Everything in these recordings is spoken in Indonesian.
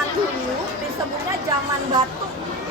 zaman dulu disebutnya zaman batu.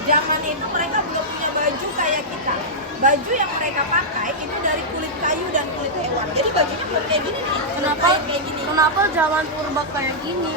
Zaman itu mereka belum punya baju kayak kita. Baju yang mereka pakai itu dari kulit kayu dan kulit hewan. Jadi bajunya belum kayak gini nih. Kenapa? Kayak gini. Kenapa zaman purba kayak gini?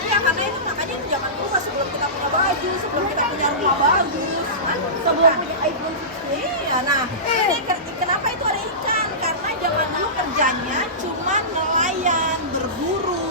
Iya, karena itu makanya itu zaman purba sebelum kita punya baju, sebelum kita punya rumah bagus, kan? Sebelum punya iPhone 16. Iya, nah ini kenapa itu ada ikan? Karena zaman dulu kerjanya cuma nelayan, berburu,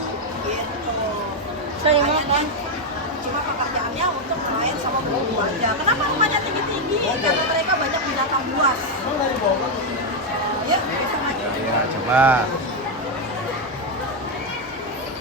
gitu. Saya Makanya makan. cuma pekerjaannya untuk nelayan sama berburu aja. Kenapa rumahnya tinggi-tinggi? Karena mereka banyak binatang buas. Ya, bisa maju. Ya, coba.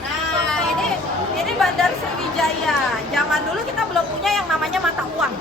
Nah, ini Bandar Sriwijaya. Zaman dulu kita belum punya yang namanya mata uang.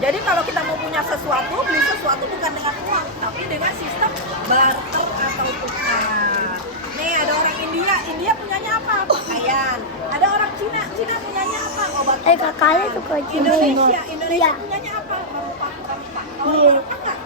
Jadi kalau kita mau punya sesuatu, beli sesuatu bukan dengan uang, tapi dengan sistem barter atau tukar. Nih ada orang India, India punyanya apa? Pakaian. Ada orang Cina, Cina punyanya apa? Obat-obatan. kakaknya suka Cina. Indonesia Iya. punyanya apa? Rempah-rempah. Kalau Iya. rempah nggak?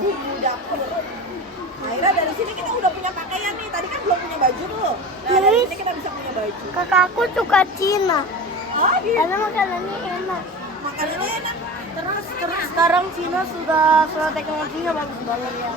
Bumbu dapur. Akhirnya dari sini kita udah punya pakaian nih. Tadi kan belum punya baju dulu. Nah, dari sini kita bisa punya baju. Kakakku suka Cina. Oh, gitu. Karena makanannya enak. Makanannya enak. Terus sekarang Cina sudah teknologinya bagus banget ya.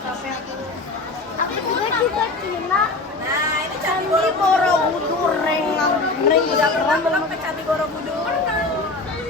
Sampai aku juga suka Cina. Nah, ini Candi Candi Borobudur rengang Udah pernah belum ke Candi Borobudur?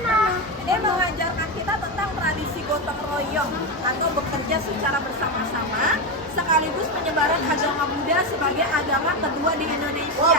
Nah, Ini mengajarkan kita tentang tradisi gotong royong atau bekerja secara bersama-sama sekaligus penyebaran agama Buddha sebagai agama kedua di Indonesia.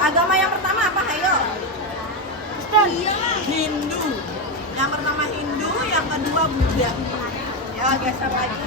Agama yang pertama apa? Ayo. Hindu. Yang pertama Hindu, yang kedua Buddha. Ya, geser lagi.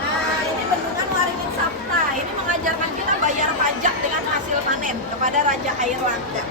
Nah, ini bendungan Waringin Sapta. Ini mengajarkan kita bayar pajak dengan hasil panen kepada Raja Airlangga.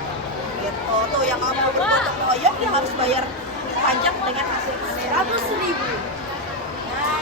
Gitu. Tuh yang mau bergotong royong dia harus bayar pajak dengan hasil panen 100.000. Nah,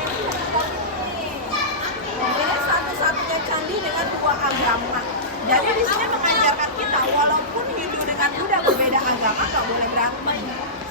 ini satu-satunya candi dengan dua agama. Jadi di sini mengajarkan kita walaupun Hindu dengan Buddha berbeda agama nggak boleh berantem.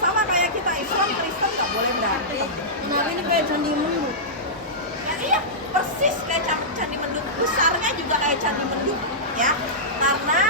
Sama kayak kita Islam Kristen nggak boleh berantem. nah ini kayak Candi Mendut. Ya, iya, persis kayak Candi Mendut. Besarnya juga kayak Candi Mendut, ya. Karena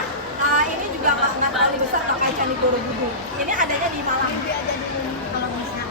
ini juga nggak terlalu besar nggak kayak Candi Borobudur. Ini adanya di Malang.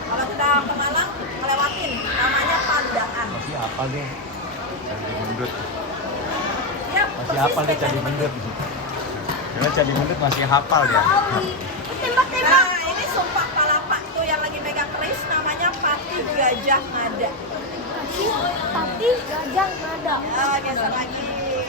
Kalau kita ke Malang, ngelewatin namanya Pandaan. Masih hafal deh. Candi Mendut. Ya, Masih persis hafal deh kayak Candi Mendut. Karena Candi Mendut masih hafal dia. Nah, ini sumpah palapa tuh yang lagi megang keris namanya Pati Gajah Mada. Tapi gajah nggak ada. Ya, geser lagi.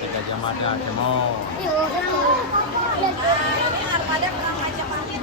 Gajah Mada, Cemo. Nah, ini armada perang Majapahit.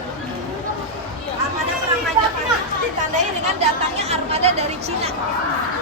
Armada perang Majapahit ditandai dengan datangnya armada dari Cina.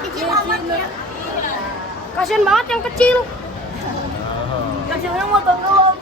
Kecil amat ya. Kasian banget yang kecil. Oh. Kecilnya mau tenggelam.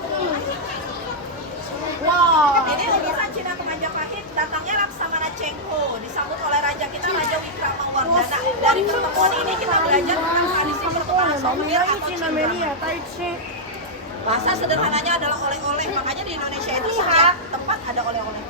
Wow. Ini utusan Cina ke Majapahit, datangnya Laksamana Chengho, disambut oleh raja kita Raja Wikramawardhana. Dari pertemuan ini kita belajar tentang tradisi pertukaran souvenir atau cingkrang. Bahasa sederhananya adalah oleh-oleh, makanya di Indonesia itu setiap tempat ada oleh-oleh.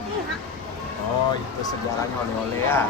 Oh, itu sejarahnya oleh-oleh ya.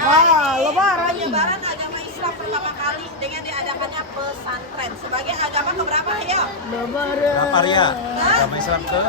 Wah, lebaran. Penyebaran agama Islam pertama kali dengan diadakannya pesantren sebagai agama keberapa ya? Berapa Ria? Agama Islam ke?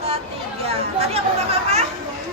Ketiga. Tadi yang pertama apa?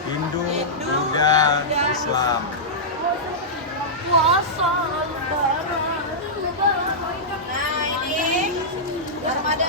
Hindu, Buddha, Islam. Puasa Nah, ini armada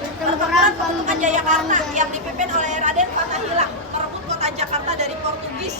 pertempuran pembentukan Jayakarta yang dipimpin oleh Raden Fatahillah merebut kota Jakarta dari Portugis.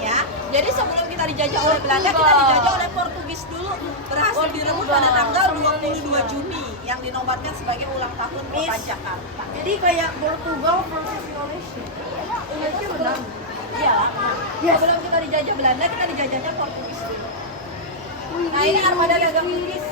Ya, jadi sebelum kita dijajah oleh Belanda, kita dijajah oleh Portugis dulu. Berhasil direbut pada tanggal 22 Juni yang dinobatkan sebagai ulang tahun kota Jakarta. Jadi kayak Portugal versus Indonesia. Indonesia menang. Iya. Sebelum kita dijajah Belanda, kita dijajahnya Portugis dulu. Nah, ini armada dagang Inggris.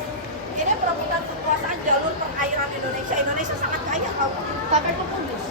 Ini perebutan kekuasaan jalur perairan Indonesia. Indonesia sangat kaya tau. Sampai ke Bugis.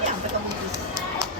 Iya, sampai ke Bugis.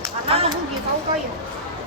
Sampai ke Bugis, tahu kaya.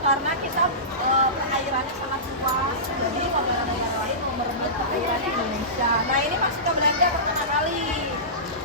Karena kita perairannya sangat luas, jadi negara-negara lain mau merebut perairan Indonesia. Nah, ini masuk ke Belanda pertama kali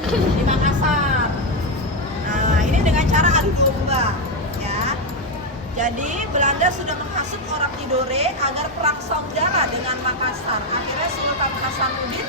di Makassar. Nah, ini dengan cara adu domba, ya. Jadi Belanda sudah menghasut orang Tidore agar perang saudara dengan Makassar. Akhirnya Sultan Hasanuddin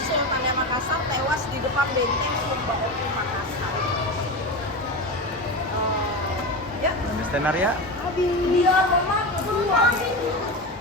Tenaria.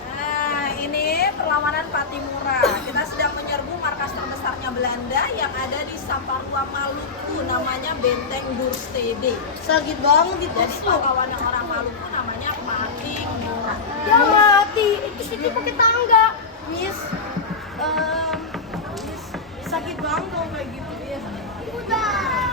Nah, ini perlawanan Patimura. Kita sedang menyerbu markas terbesarnya Belanda yang ada di Saparua, Maluku, namanya Benteng Durstede. Sakit banget itu. Jadi pahlawan orang Maluku namanya Patimura. Ya mati. Itu situ pakai tangga. Miss, sakit banget kalau kayak gitu. Udah.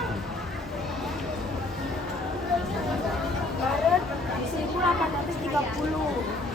1830.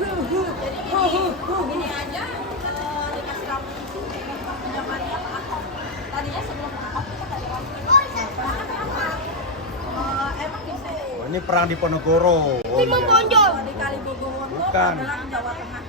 Jadi gini aja, dikasih lampu zamannya Pak Ahok. Tadinya sebelum Pak Ahok kita nggak ada lampu. Karena kenapa? Emang di sini Oh, ini perang di Ponorogo. Oh, Timang iya. Bonjol. di Kalibogowo tuh Bukan. Magelang, Jawa Tengah.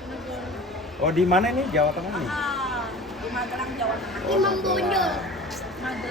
Oh, di mana nih? Jawa Tengah nih. Di Magelang, Jawa Tengah. Timang Bonjol.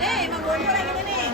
Emang Bonjol yang ini nih.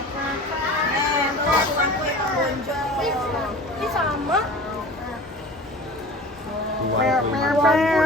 Tuh tuanku Emang Bonjol. Ini sama.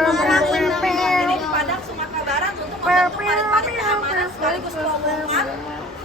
Ini di Padang, Sumatera Barat untuk membentuk parit-parit keamanan sekaligus terowongan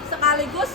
sekaligus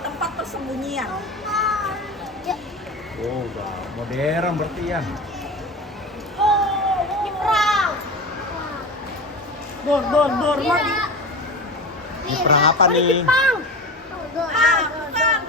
tempat persembunyian. Oh, udah modern berarti ya. Ini perang. Dor, mati. Ini perang apa nih? Jepang. Bukan,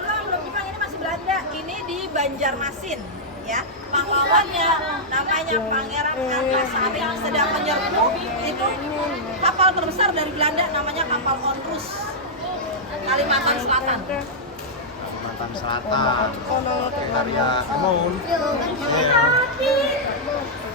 belum Jepang, ini masih Belanda. Ini di Banjarmasin, ya. Pahlawannya namanya Pangeran Antasari yang sedang menyerbu itu kapal terbesar dari Belanda namanya kapal Onrus, Kalimantan Selatan. Kalimantan Selatan. Tenaria. Kemon.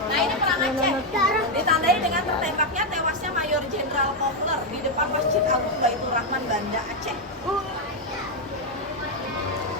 Nah ini perang Aceh, ditandai dengan tertembaknya tewasnya Mayor Jenderal Kofler di depan Masjid Agung Baitur Rahman, Banda Aceh.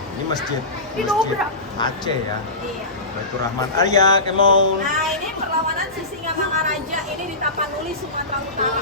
Ini masjid Didobrak. Aceh ya. Iya. Baitur Rahman. Arya, Kemon. Nah ini perlawanan Sisingamangaraja ini di Tapanuli, Sumatera Utara.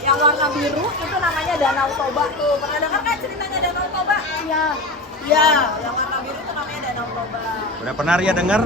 Yang warna biru itu namanya Danau Toba tuh. Pernah dengar kan ceritanya Danau Toba? Ya. Ya, yang warna biru itu namanya Danau Toba. Udah pernah Arya dengar?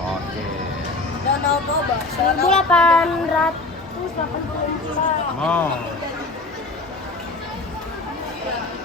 Oke. Danau Toba. 1884. Oh.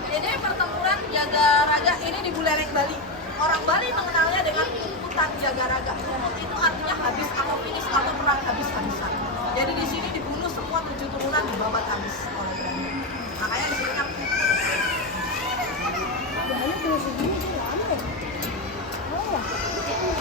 Ini pertempuran Jaga Raga ini di Buleleng, Bali. Orang Bali mengenalnya dengan Putan Jaga Raga. Itu artinya habis atau finish atau perang habis-habisan. Jadi di sini dibunuh semua 7 turunan dibabat habis oleh Belanda. Makanya di sini kan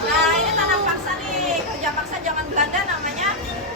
nah ini tanam paksa nih, kerja paksa zaman Belanda namanya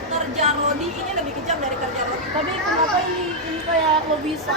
kerja rodi, ini lebih kejam dari kerja rodi. Tapi kenapa ini kayak lo bisa?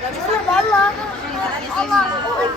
Gak bisa Dalam. karena disiksa.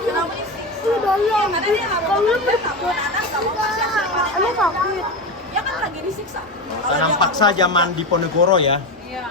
Kenapa disiksa? Dalam. Karena dia nggak mau bekerja, nggak mau nanam, nggak mau persiapan panen. Emang sakit. Dia kan lagi disiksa. Kalau Tanam dia paksa nggak mau zaman di Ponorogo ya. Iya.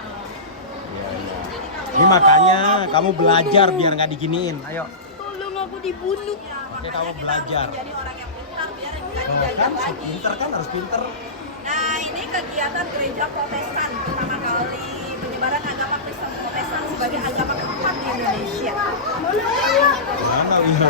Ini makanya kamu belajar biar nggak diginiin. Ayo. Tolong aku dibunuh. Ya, Oke, makanya kamu kita belajar. harus menjadi orang yang pintar biar nggak Kan dijajah lagi. pinter kan harus pinter. Nah, ini kegiatan gereja Protestan pertama kali penyebaran agama Kristen Protestan sebagai agama keempat di Indonesia. Mana Wila?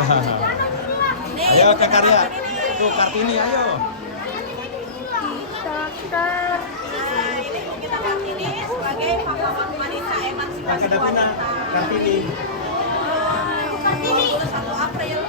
Nih, Ayo ke kita Karya. makan ini. Tuh Kartini ayo. Nah, ini kita Kartini sebagai pahlawan wanita emansipasi Kakak Davina, wanita. Kartini. Kartini 1 April.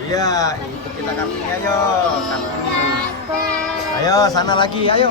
Iya, itu kita Kartini ayo. Kartini. Ayo sana lagi, ayo.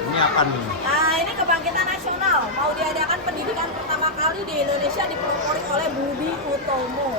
Ini apa nih? Nah, ini kebangkitan nasional. Mau diadakan pendidikan pertama kali di Indonesia dipelopori oleh Budi Utomo.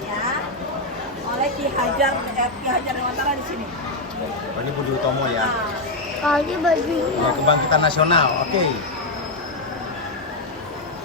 Ya. Oleh Ki Hajar Dewantara di sini. Oh, ini Budi Utomo ya. Nah, Kali baju. Ya, kebangkitan nasional. Oke.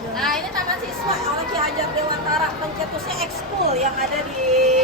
nah, ini taman siswa oleh Ki Hajar Dewantara, pencetusnya ekskul yang ada di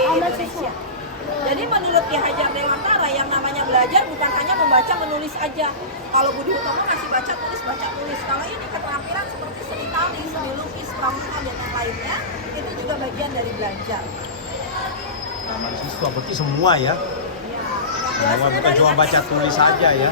Indonesia. Jadi menurut Ki Hajar Dewantara yang namanya belajar bukan hanya membaca menulis aja. Kalau Budi Utomo masih baca tulis. Kalau ini keterampilan seperti seni tari, seni lukis, pramuka dan yang lainnya itu juga bagian dari belajar. Taman siswa berarti semua ya. Semua Biasanya bukan dari cuma baca ekskul. tulis saja ya.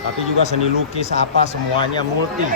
Tapi juga seni lukis apa semuanya multi.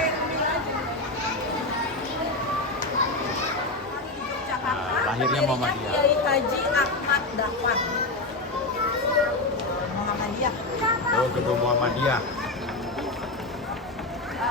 Jakarta, Lahirnya pendirinya Muhammadiyah. Kiai Haji Ahmad Dahlan. Muhammadiyah. Oh, Gedung Muhammadiyah.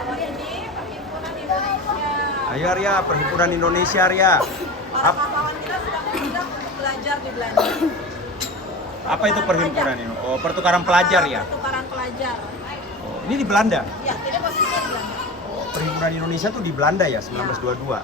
Ini Perhimpunan Indonesia. Ayo Arya, Perhimpunan Indonesia Arya. Para pahlawan kita sudah bertindak untuk belajar di Belanda. Apa itu perhimpunan ini? Oh, pertukaran pelajar ya? Pertukaran pelajar. Oh, ini di Belanda? Ya, ini posisinya di Belanda. Oh, Perhimpunan Indonesia tuh di Belanda ya, 1922. Betul,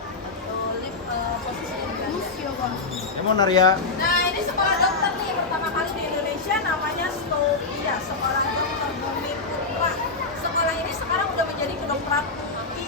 ini posisinya di Belanda. Emang Arya? Nah, ini sekolah dokter nih, pertama kali di Indonesia namanya Stovia, sekolah dokter Bumi Putra. Sekolah ini sekarang udah menjadi kedokteran UI.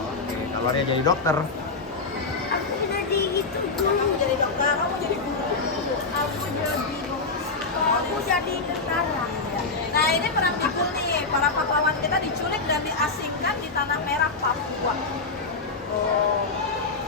Oke, kalau Arya jadi dokter, Aku jadi gitu Kamu jadi dokter, kamu jadi guru. Aku jadi tentara. Nah, ini perang Bikul nih, para pahlawan kita diculik dan diasingkan di tanah merah Papua. Oh.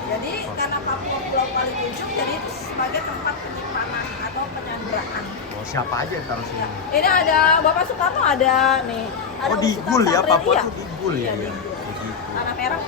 Jadi karena Papua pulau paling ujung, jadi itu sebagai tempat penyimpanan atau penyanderaan. oh, siapa aja yang taruh sini? Ini ada Bapak Soekarno ada nih. Ada Oh, di Ustadz Gul ya, Sabril, Papua iya. tuh di Gul ya. Iya, di ya. Gul. Begitu. Tanah merah.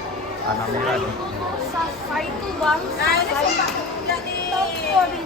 Tanah merah nih. Saya itu bang. Nah, ini Sumpah Pemuda nih.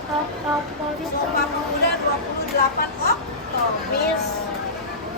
Top. Sumpah Pemuda 28 Oktober.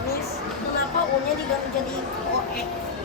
Miss, kenapa U-nya diganti jadi OE?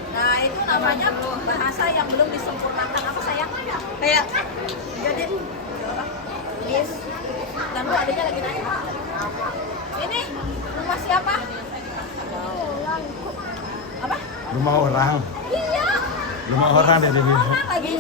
Nah, itu namanya bahasa yang belum disempurnakan. Apa sayang? Kayak jadi Miss, dan lu adanya lagi nanya. Ini rumah siapa? Apa? Rumah orang. Iya. Rumah orang deh ini. Orang lagi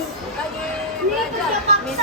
belajar. Miss.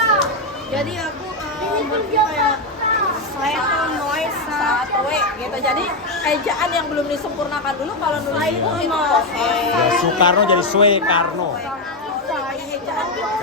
jadi aku kayak saya tuh noise Satu gitu. Jadi ejaan yang belum disempurnakan dulu kalau nulis itu Ya, Soekarno jadi Soekarno. Ejaan gitu.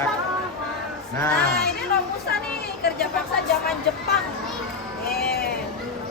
Nah, Nah, ini Romusa nih, kerja paksa zaman Jepang.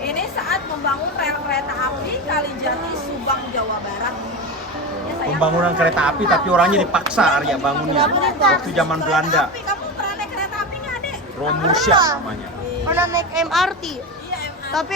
Ini saat membangun rel kereta api Kalijati Subang Jawa Barat. Ya, sayang. pembangunan kereta api tapi orangnya dipaksa Arya bangunnya. Waktu zaman Belanda. Kereta api, kamu pernah naik kereta api nggak, Dek? Romusha namanya. pernah naik MRT, Iya, MRT. tapi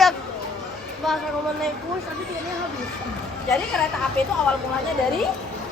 bahasa ngomong naik kurs tapi tiketnya habis. Jadi kereta api itu awal mulanya dari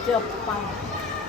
Jepang.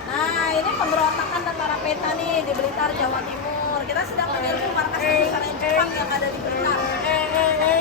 Nah, ini pemberontakan tentara PETA nih di Blitar, Jawa Timur. Kita sedang menyerbu markas kebesaran Jepang yang ada di Blitar.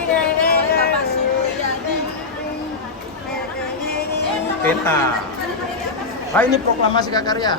Oleh Bapak Supriyadi. Peta. Ah, ini proklamasi Kak Arya.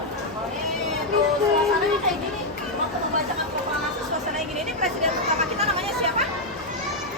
Tuh, suasananya kayak gini. Waktu membacakan proklamasi suasana yang gini. Ini presiden pertama kita namanya siapa?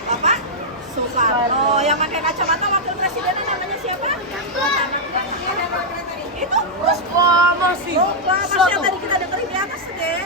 Bapak Soekarno. Yang pakai kacamata wakil presidennya namanya siapa? Itu Proklamasi. proklamasi yang tadi kita dengerin di atas deh.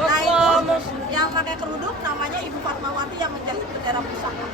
Nah, itu yang pakai kerudung namanya Ibu Fatmawati yang menjahit bendera pusaka.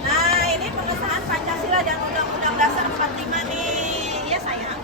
Nah, ini pengesahan Pancasila dan Undang-Undang Dasar 45 nih. Iya, sayang.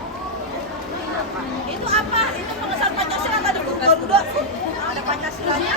Itu apa? Itu pengesahan Pancasila tadi Garuda. Ada Pancasilanya.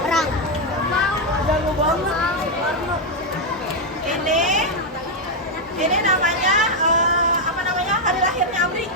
Perang. Jago banget. Ini namanya apa namanya? Hari lahirnya Amri.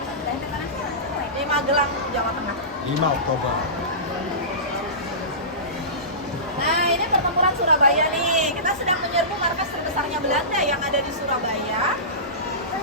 Di Magelang, Jawa Tengah. 5 Oktober. Nah, ini pertempuran Surabaya nih. Kita sedang menyerbu markas terbesarnya Belanda yang ada di Surabaya.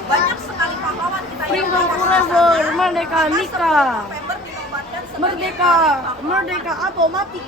Banyak sekali pahlawan kita yang Freedom tewas di forever, sana. merdeka, Maka Nika. 10 November dinobatkan sebagai Merdeka, Hari Pahlawan. merdeka atau mati.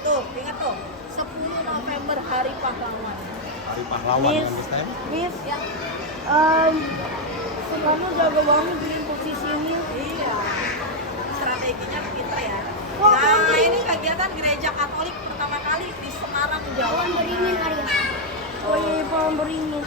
Tuh, ingat tuh. 10 November Hari Pahlawan. Hari pahlawan Miss, understand? Miss, Ya. Soekarno jago banget bikin posisi ini. Iya. Strateginya pintar ya. Wah, Nah, ini kegiatan gereja Katolik pertama kali di Semarang, Jawa. beringin kali ya. Oh iya, pohon beringin.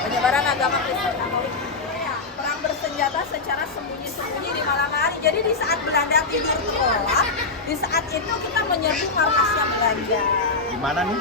Penyebaran agama Kristen Katolik. Ya, perang bersenjata secara sembunyi-sembunyi di malam hari. Jadi di saat Belanda tidur terlelap, di saat itu kita menyerbu markasnya Belanda. Di mana nih?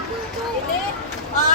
Ini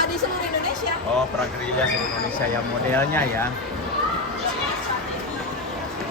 di seluruh Indonesia. Oh, perang gerilya seluruh Indonesia ya modelnya ya.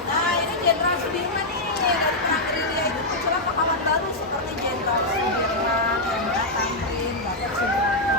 Nah, ini Jenderal Sudirman nih. Dari perang gerilya itu muncullah pahlawan baru seperti Jenderal Sudirman, Jenderal Tamrin, Gatot Subroto.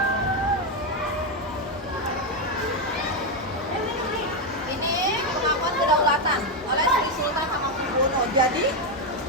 Ini pengakuan kedaulatan oleh Sri Sultan Hamengkubuwono. Jadi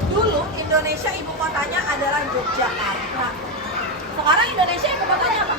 dulu Indonesia ibu kotanya adalah Yogyakarta. Sekarang Indonesia ibu kotanya apa?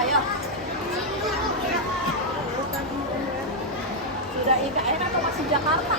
Ayo. udah IKN atau masih Jakarta?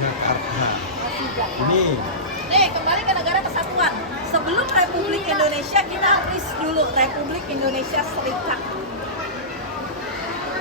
Jakarta. Masih Jakarta. Ini Nih, kembali ke negara kesatuan. Sebelum Republik Indonesia, kita RIS dulu, Republik Indonesia Serikat.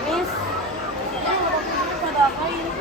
Miss. Pada apa ini?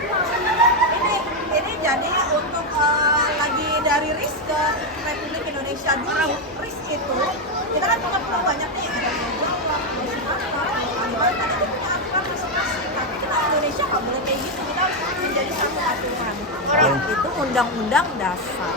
Ini jadi untuk lagi dari RIS ke Republik Indonesia dulu. RIS itu kita kan punya banyak nih, ada Jawa, ada Sumatera, ada Banten, itu punya aturan masing-masing. Tapi kita Indonesia nggak boleh kayak gitu, kita harus menjadi satu aturan. Itu undang-undang dasar.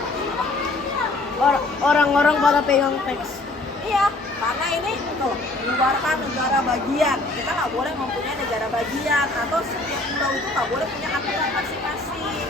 Orang-orang pada pegang teks. Iya, karena ini tuh merupakan negara bagian. Kita nggak boleh mempunyai negara bagian atau setiap pulau itu nggak boleh punya aturan masing-masing.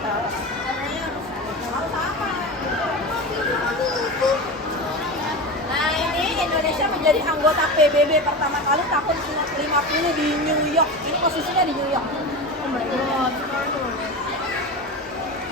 Katanya harus sama. Nah ini Indonesia menjadi anggota PBB pertama kali tahun 1950 di New York. Ini posisinya di New York. Oh my god.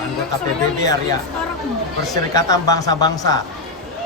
anggota PBB Arya. Perserikatan Bangsa-Bangsa.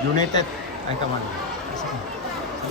United. Ayo kemana?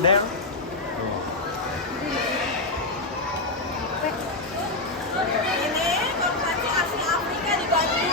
There. Ini konferensi Asia Afrika di Bandung.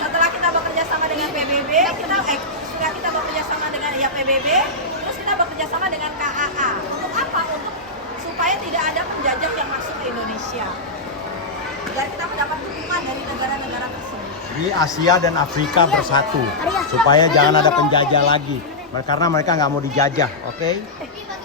Setelah kita bekerja sama dengan PBB, setelah kita bekerja sama dengan PBB, terus kita bekerja sama dengan KAA. Untuk apa? Untuk supaya tidak ada penjajah yang masuk ke Indonesia. Agar kita mendapat dukungan dari negara-negara tersebut. Di Asia dan Afrika bersatu supaya jangan ada penjajah lagi. Karena mereka nggak mau dijajah, oke?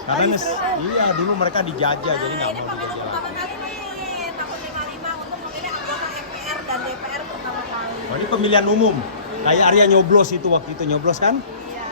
Karena iya dulu mereka dijajah jadi nggak Ini mau pemilu dijajah pertama lagi. kali nih, tahun 55 untuk memilih anggota MPR dan DPR pertama kali. Oh, ini pemilihan umum. Kayak Arya nyoblos itu waktu itu nyoblos kan?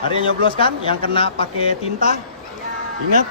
Arya nyoblos kan? Yang kena pakai tinta? Ingat?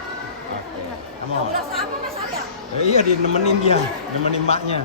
Kamu? Nyoblos apa Mas Arya? Iya nemenin dia, nemenin mbaknya.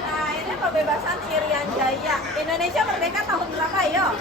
Nah ini pembebasan Irian Jaya. Indonesia merdeka tahun berapa ya?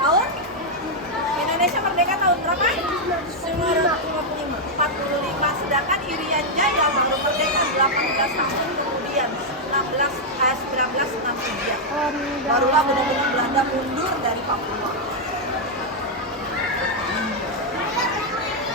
Tahun? Indonesia merdeka tahun berapa? 45. Sedangkan Irian Jaya baru merdeka 18 tahun kemudian 1963. Barulah benar-benar Belanda mundur dari Papua.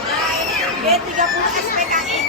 Nah ini G30 SPKI.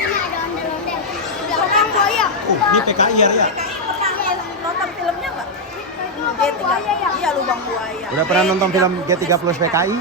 Lubang Buaya. Ini PKI Arya. PKI pernah nonton filmnya nggak? G30. Iya Lubang Buaya. Udah pernah nonton film G30 SPKI?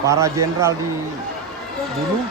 Para jenderal dibunuh?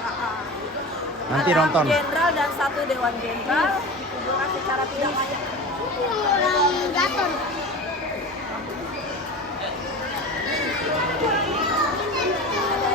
Nanti Ada nonton. Jenderal dan satu Dewan Jenderal dikuburkan secara tidak layak. Ada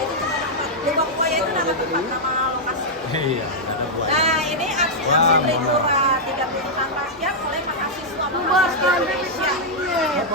itu cuma tempat. Lubang Buaya itu nama tempat, nama lokasi. Iya, ada buaya. Nah ini aksi-aksi Wah, Trikura tidak tuntutan rakyat oleh mahasiswa Indonesia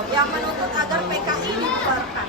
yang menuntut agar PKI dibubarkan.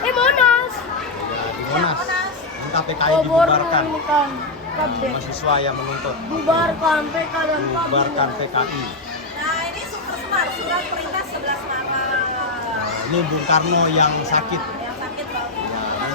Monas. Di Ya, Monas. Monas. Minta PKI dibubarkan. Bukan. Kabeh. Mahasiswa yang menuntut Bubarkan PK dan bubarkan PKI. Nah ini Super Semar, surat perintah 11 Maret. Ini Bung Karno yang sakit. Yang sakit banget. Yang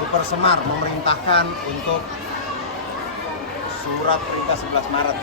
Super Semar memerintahkan untuk surat perintah 11 Maret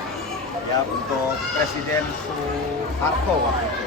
ya untuk Presiden Soeharto waktu itu.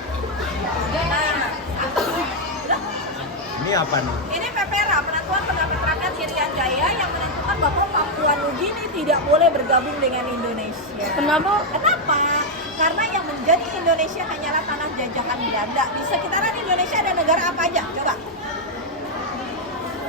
Ini apa nih? Ini PPRA, Penentuan Pendapat Rakyat Irian Jaya yang menentukan bahwa Papua Nugini tidak boleh bergabung dengan Indonesia. Kenapa? Kenapa? Karena yang menjadi Indonesia hanyalah tanah jajahan Belanda. Di sekitaran Indonesia ada negara apa aja? Coba.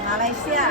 Malaysia.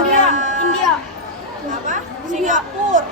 India. India. Apa? Singapura.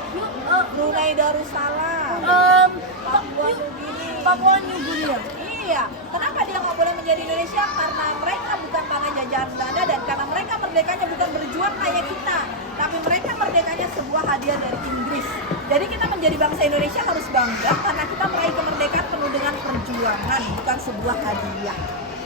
Brunei Darussalam. Papua Nugini. Papua Nugini. Iya, kenapa dia nggak boleh menjadi Indonesia? Karena mereka bukan tanah jajahan Belanda dan karena mereka merdekanya bukan berjuang kayak kita, tapi mereka merdekanya sebuah hadiah dari Inggris. Jadi kita menjadi bangsa Indonesia harus bangga karena kita meraih kemerdekaan penuh dengan perjuangan, bukan sebuah hadiah.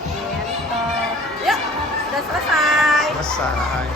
Gitu. Yuk, udah selesai. Selesai.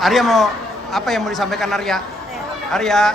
Arya mau apa yang mau disampaikan Arya? Arya,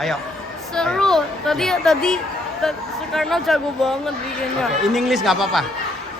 ayo. Seru. Tadi Soekarno jago banget bikinnya. Oke, in English nggak apa-apa.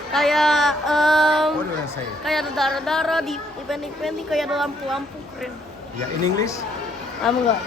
Kayak What do you say? kayak ada darah-darah di event-event kayak ada lampu-lampu keren. Ya, in English. Kamu enggak?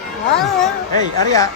Hey Arya,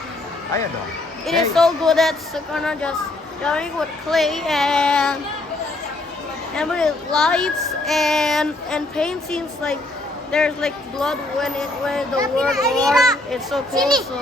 ayo dong. It is so good that Soekarno just ikut clay and And with lights and paint scenes, like there's like blood when the word war. It's so cool. So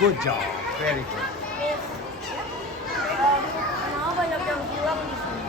Good job. Very good. kenapa banyak yang hilang di sini?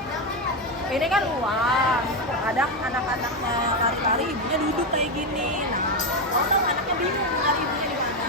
Ini kan luas. Kadang anak-anaknya lari-lari, ibunya duduk kayak gini. Nah, kalau anaknya bingung nyari ibunya di mana.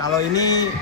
Kalau ini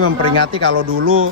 memperingati kalau dulu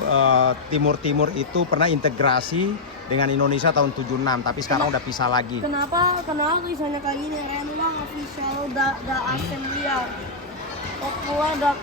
Timur itu pernah integrasi dengan Indonesia tahun 76, tapi sekarang udah pisah lagi. Kenapa tulisannya kayak gini? Renlang official da Asamblea Papua da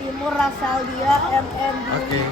Timur asal dia MND. Oke.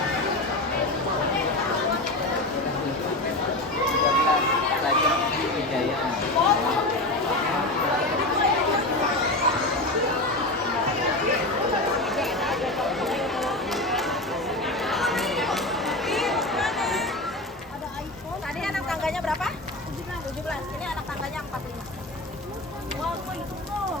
Tadi anak tangganya berapa? 17. Ini anak tangganya 45. Wah, kok itu tuh?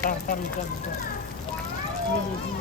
Tar, bentar. Ini